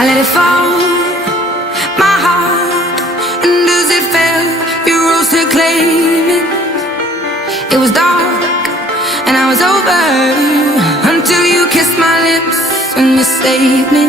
I let it fall, my heart, and as it fell, you rose to claim it. It was dark, and I was over, until you kissed my lips and you saved me.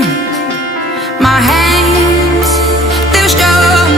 My hands, they were strong,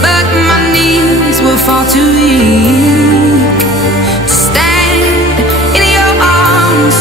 but my knees were far too weak to stand in your arms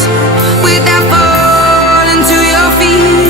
without falling to your feet.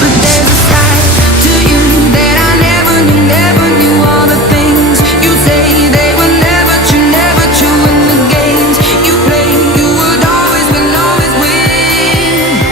But there's a side to you that I never knew. All the things you say, they were never true, and the games you play, you would always win.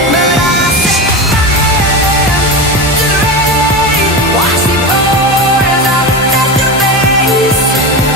But I set my hand to the rain, watch it pour as I touch your face.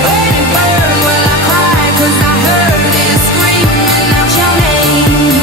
Let it burn while I cry, 'cause I heard it screaming out your name,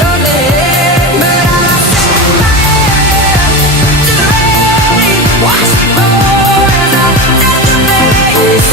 your name. But I set my hand to the rain, watch it pour as I touch your face.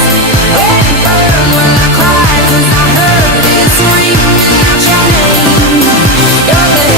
Let it burn while I cry, 'cause I heard it screaming out your name, your name.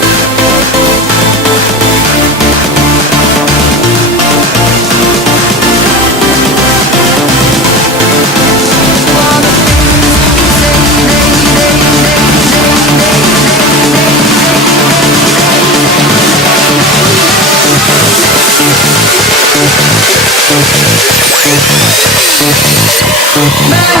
But